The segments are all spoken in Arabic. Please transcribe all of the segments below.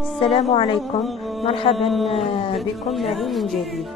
السلام عليكم، مرحبا بكم معي من جديد.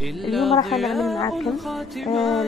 اليوم راح نعمل معكم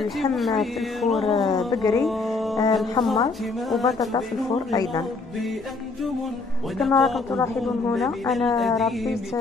لحم في الفور بقري محمر وبطاطا في الفور ايضا. كما راكم تلاحظون هنا انا ربيت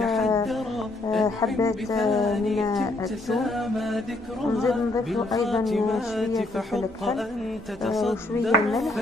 حبات من الثوم، ونزيد نضيف له ايضا شويه فلفل اكحل وشويه ملح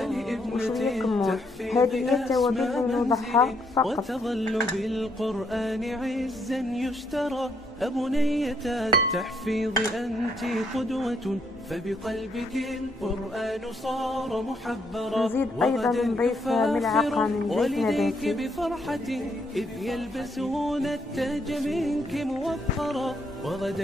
وشويه كمون. هذه هي التوابل اللي نوضعها فقط. تظل بالقرآن عزا يشترى أبنية التحفيظ أنت قدوة، فبقلبك القرآن صار محبرا. نزيد أيضا نضيف ملعقة من زيت نباتي بفرحة إذ يلبسون التاج منك موقرا، وغدا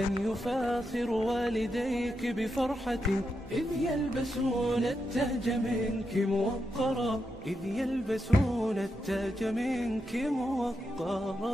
يفاخر والديك بفرحة إذ يلبسون التاج منك موقرا، إذ يلبسون التاج منك موقرا.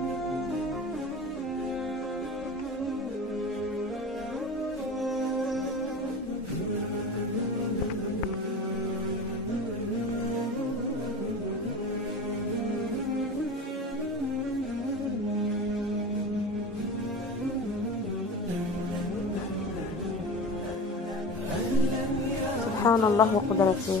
سبحان الله وقدرته،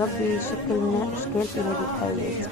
ربي يشكل لنا أشكال في هذه الحياة.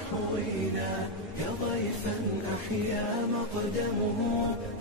يا ضيفا أحيا مقدمه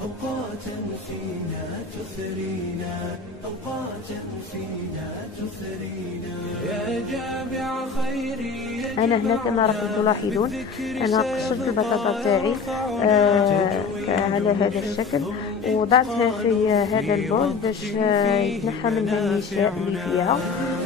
أوقاتا فينا تثرينا، أوقاتا فينا تثرينا، يا جامع خيري. أنا هنا كما راكم تلاحظون أنا قشرت البطاطا تاعي على هذا الشكل، ووضعتها في هذا البول باش يتنحى منها النشاء اللي فيها.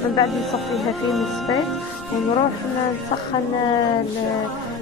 من بعد نصفيها في مصفاة ونروح نسخن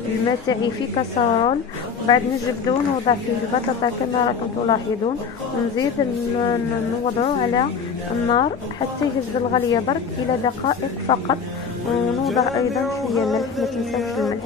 الماء تاعي في كاسرول، وبعد نجبدو ونوضع فيه البطاطا كما راكم تلاحظون، ونزيد نوضعو على النار حتى يهز الغلية برك إلى دقائق فقط، ونوضع أيضا شوية ملح، ما تنساوش الملح.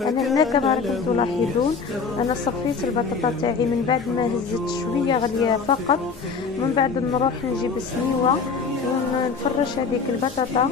أنا هنا كما راكم تلاحظون أنا صفيت البطاطا تاعي من بعد ما هزت شوية غلية فقط. من بعد نروح نجيب سنيوة ونفرش هذيك البطاطا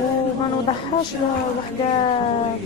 وما نوضعهاش وحده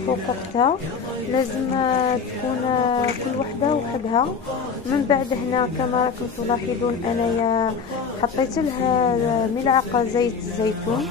فوق وحدها، لازم تكون كل وحده وحدها. من بعد هنا كما راكم تلاحظون انايا حطيت لها ملعقه زيت الزيتون،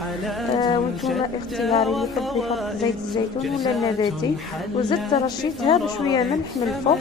وانتم اختياري اللي يحب يحط زيت الزيتون ولا النباتي، وزدت رشيتها بشويه ملح من الفوق.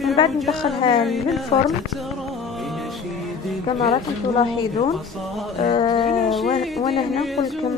من بعد ندخلها للفرن كما راكم تلاحظون. وانا هنا نقول لكم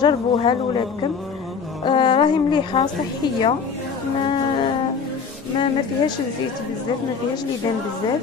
جربوها لولادكم، راهي مليحه صحيه، ما فيهاش الزيت بزاف، ما فيهاش ليدان بزاف.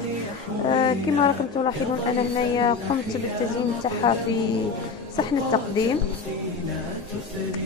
كما راكم تلاحظون انا هنايا قمت بالتزيين تاعها في صحن التقديم.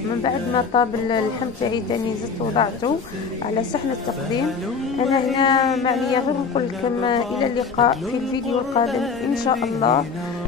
من بعد ما طاب اللحم تاعي تاني زدت وضعته على صحن التقديم. انا هنا معنيه غير نقول لكم الى اللقاء في الفيديو القادم ان شاء الله.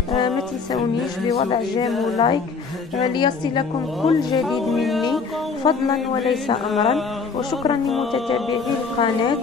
ما تنسونيش بوضع جيم ولايك ليصلكم كل جديد مني فضلا وليس امرا، وشكرا لمتتبعي القناه.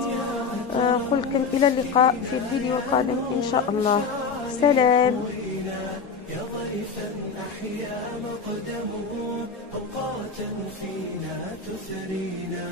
نقول لكم الى اللقاء في الفيديو القادم ان شاء الله. سلام. يا ضيفا أحيا مقدمه أوقاتا فينا تثرينا،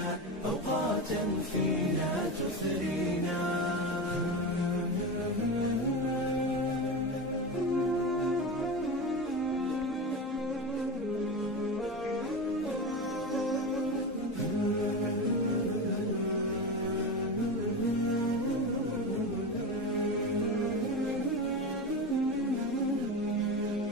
أوقاتا فينا تثرينا.